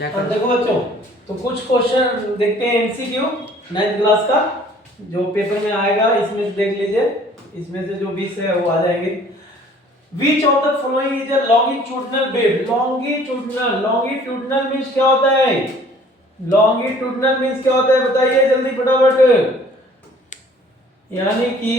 और देखो बच्चों, तो कुछ क्वेश्चन देखते हैं एमसीक्यू 9th क्लास का जो पेपर में आएगा। इसमें से देख लीजिए, इसमें से जो 20 है वो आ जाएंगे। Which of the following is a longitudinal wave? Longitudinal means क्या होता है? लॉन्गिट्यूडनल मींस क्या होता है बताइए जल्दी फटाफट। यानी कि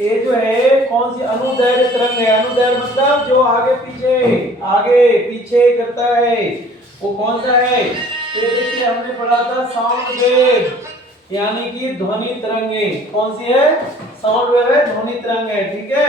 ये जो है कौन सी अनुदैर्घ्य तरंग है। अनुदैर्घ्य मतलब जो आगे पीछे करता है, वो कौन सा है? तो देखिए हमने पढ़ा था साउंड वेव, यानी कि ध्वनि तरंगें। कौन सी है? साउंड वेव है, ध्वनि तरंग है। ठीक है,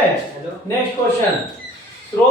next question. Throw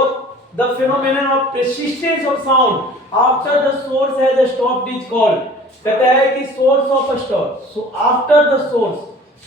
the phenomenon of persistence of sound after the source has stopped is called. कहता है कि source of stop, so after the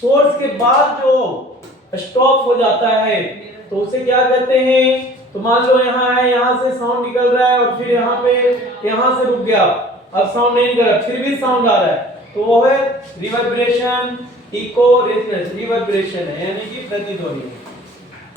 source के बाद जो स्टॉप हो जाता है तो उसे क्या कहते हैं? तो मान लो यहाँ है, यहाँ से साउंड निकल रहा है और फिर यहाँ पे यहाँ से रुक गया, अब साउंड नहीं निकल रहा, फिर भी साउंड आ रहा है, तो वो है रिवर्बरेशन, इको, रेजोनेंस। रिवर्बरेशन है यानी कि प्रतिध्वनि।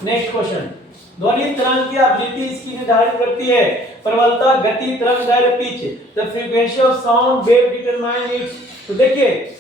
Next question. ध्वनि तरंग की आवृत्ति इसकी निर्धारित करती है प्रबलता, गति, तरंग दैर्घ्य, pitch. The frequency of sound wave determine its. तो देखिए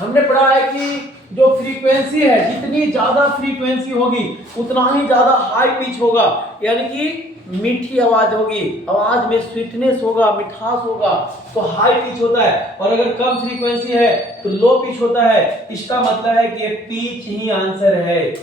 हमने पढ़ा है कि जो फ्रीक्वेंसी है, जितनी ज्यादा फ्रीक्वेंसी होगी उतना ही ज्यादा हाई पिच होगा, यानी कि मीठी आवाज होगी, आवाज में स्वीटनेस होगा, मिठास होगा, तो हाई पिच होता है। और अगर कम फ्रीक्वेंसी है तो लो पिच होता है। इसका मतलब है कि पिच ही आंसर है।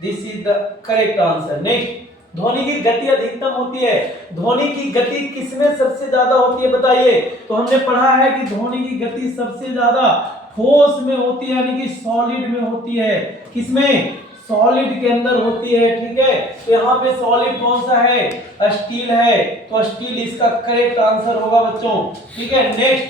This is the correct answer. Next, ध्वनि की गति अधिकतम होती है। ध्वनि की गति किसमें सबसे ज्यादा होती है बताइए? तो हमने पढ़ा है कि ध्वनि की गति सबसे ज्यादा ठोस में होती है, यानी कि सॉलिड में होती है। किसमें? सॉलिड के अंदर होती है। ठीक है, तो यहाँ पे सॉलिड कौन सा है? स्टील है, तो स्टील इसका करेक्ट आंसर होगा बच्चों। ठीक है, नेक्स्ट,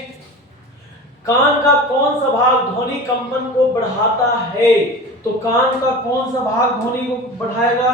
कान का कौन सा भाग ध्वनि कंपन को बढ़ाता है? तो कान का कौन सा भाग ध्वनि को बढ़ाएगा?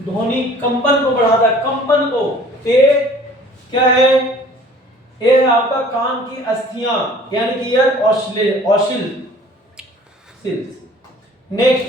ध्वनि कंपन को बढ़ाता है, कंपन को। ये क्या है? ये है आपका कान की अस्थियां, यानी कि ईयर ऑसिल्स। नेक्स्ट,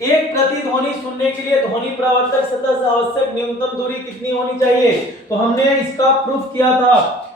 एक प्रतिध्वनि सुनने के लिए ध्वनि परावर्तक सतह से आवश्यक न्यूनतम दूरी कितनी होनी चाहिए? तो हमने इसका प्रूफ किया था।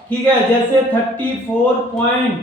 ठीक है, जैसे 34 पॉइंट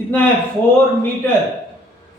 कितना है 4 मीटर।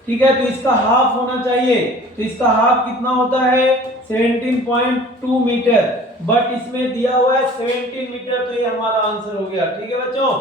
ठीक है, तो इसका हाफ होना चाहिए, तो इसका हाफ कितना होता है? 17.2 मीटर, बट इसमें दिया हुआ है 17 मीटर, तो ये हमारा आंसर हो गया। ठीक है बच्चों,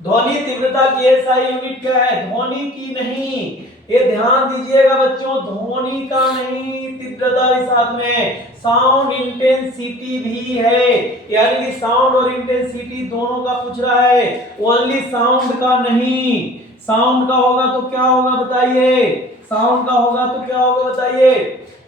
ध्वनि तीव्रता की एसआई यूनिट क्या है? ध्वनि की नहीं, ये ध्यान दीजिएगा बच्चों, ध्वनि का नहीं, तीव्रता भी साथ में, साउंड इंटेंसिटी भी है, यानी कि साउंड और इंटेंसिटी दोनों का पूछ रहा है, ओनली साउंड का नहीं। साउंड का होगा तो क्या होगा बताइए? साउंड का होगा तो क्या होगा बताइए?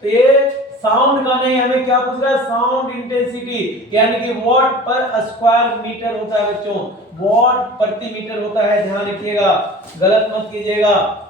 तो ये साउंड का नहीं, हमें क्या पूछ रहा है? साउंड इंटेंसिटी, यानी कि वॉट पर स्क्वायर मीटर होता है बच्चों, वॉट प्रति मीटर होता है, ध्यान रखिएगा, गलत मत कीजिएगा।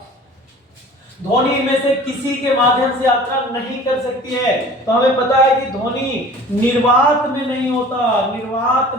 ध्वनि में से किसी के माध्यम से यात्रा नहीं कर सकती है, तो हमें पता है कि ध्वनि निर्वात में नहीं होता, निर्वात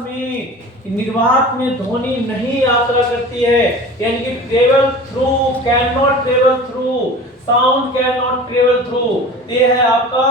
में ध्वनि नहीं यात्रा करती है, यानी कि travel through, can not travel through, sound can not travel through. ये है आपका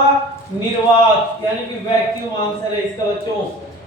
निर्वात, यानी कि वैक्यूम आंसर है इसका बच्चों।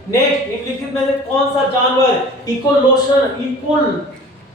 नेक्स्ट, निम्नलिखित में से कौन सा जानवर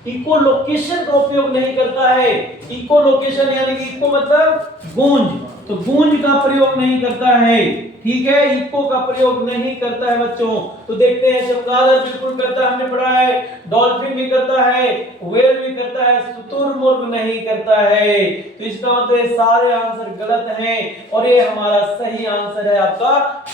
इकोलोकेशन का उपयोग नहीं करता है? इकोलोकेशन यानी कि इको मतलब गूंज, तो गूंज का प्रयोग नहीं करता है। ठीक है, इको का प्रयोग नहीं करता है बच्चों। तो देखते हैं, चमगादड़ बिल्कुल करता है, हमने पढ़ा है, डॉल्फिन भी करता है, व्हेल भी करता है, शुतुरमुर्ग नहीं करता है। तो इसका मतलब सारे आंसर गलत हैं और ये हमारा सही आंसर है आपका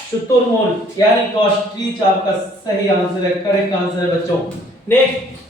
शुतुरमुर्ग, यानी कि ऑस्ट्रिच आपका सही आंसर है, करेक्ट आंसर है बच्चों। नेक्स्ट,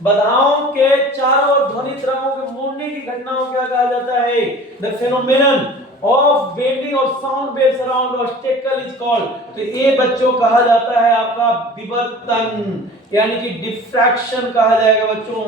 बाधाओं के चारों ओर ध्वनि तरंगों के मुड़ने की घटना को क्या कहा जाता है? The phenomenon of bending of sound waves around obstacle is called. तो ये बच्चों कहा जाता है आपका विवर्तन, यानी कि डिफ्रैक्शन कहा जाएगा बच्चों।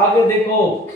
आगे देखो,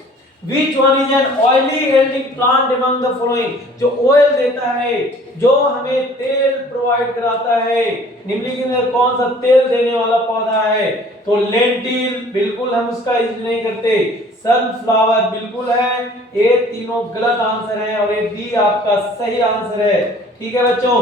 Which one is an oily yielding plant among the following? जो ऑयल देता है, जो हमें तेल प्रोवाइड कराता है, निम्नलिखित में कौन सा तेल देने वाला पौधा है? तो लेंटिल, बिल्कुल हम उसका यूज नहीं करते। सनफ्लावर बिल्कुल है, ये तीनों गलत आंसर है और ये बी आपका सही आंसर है। ठीक है बच्चों,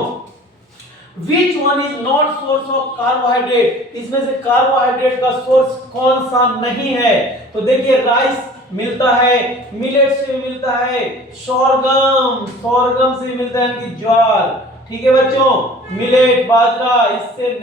Which one is not source of carbohydrate? इसमें से कार्बोहाइड्रेट का सोर्स कौन सा नहीं है? तो देखिए राइस मिलता है, मिलेट से भी मिलता है, सोरगम से भी मिलता है, यानी कि ज्वार। ठीक है बच्चों, मिलेट बाजरा इससे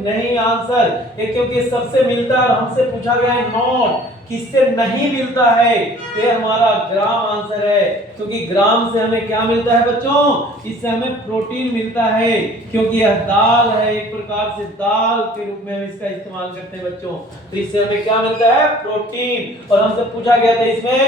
नहीं आंसर ये, क्योंकि सबसे मिलता है और हमसे पूछा गया है नॉट किससे नहीं मिलता है, तो ये हमारा ग्राम आंसर है, क्योंकि ग्राम से हमें क्या मिलता है बच्चों, इससे हमें प्रोटीन मिलता है, क्योंकि यह दाल है, एक प्रकार से दाल के रूप में हम इसका इस्तेमाल करते हैं बच्चों, तो इससे हमें क्या मिलता है, प्रोटीन। और हमसे पूछा गया था इसमें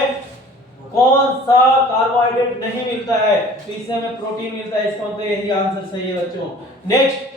कौन सा कार्बोहाइड्रेट नहीं मिलता है, तो इससे हमें प्रोटीन मिलता है, इसका मतलब यही आंसर सही है बच्चों। Next,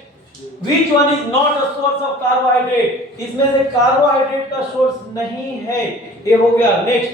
Which one is not a source of carbohydrate? इसमें से कार्बोहाइड्रेट का सोर्स नहीं है, ये हो गया। Next,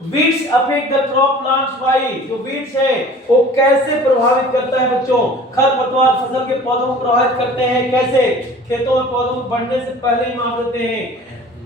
weeds affect the crop plants by, जो weeds है वो कैसे प्रभावित करता है बच्चों, खरपतवार फसल के पौधों को प्रभावित करते हैं, कैसे, खेतों में पौधों को बढ़ने से पहले ही मार देते हैं।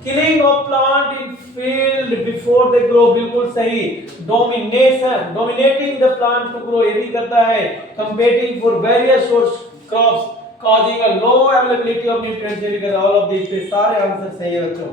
Killing of plant in field before they grow, बिल्कुल सही। Dominating the plant to grow, ये भी करता है। Competing for various source crops, causing a low availability of nutrients, ये भी करता है। All of these पे सारे आंसर सही है बच्चों।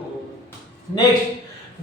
Next,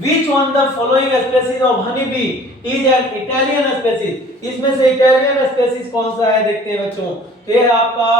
which one the following species of honey bee is an Italian species? इसमें से इटालियन स्पेसीज कौन सा है देखते हैं बच्चों, तो ये आपका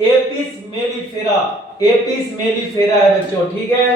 एपिस मेलिफेरा है बच्चों। ठीक है,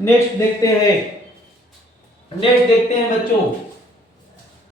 नेक्स्ट देखते हैं बच्चों,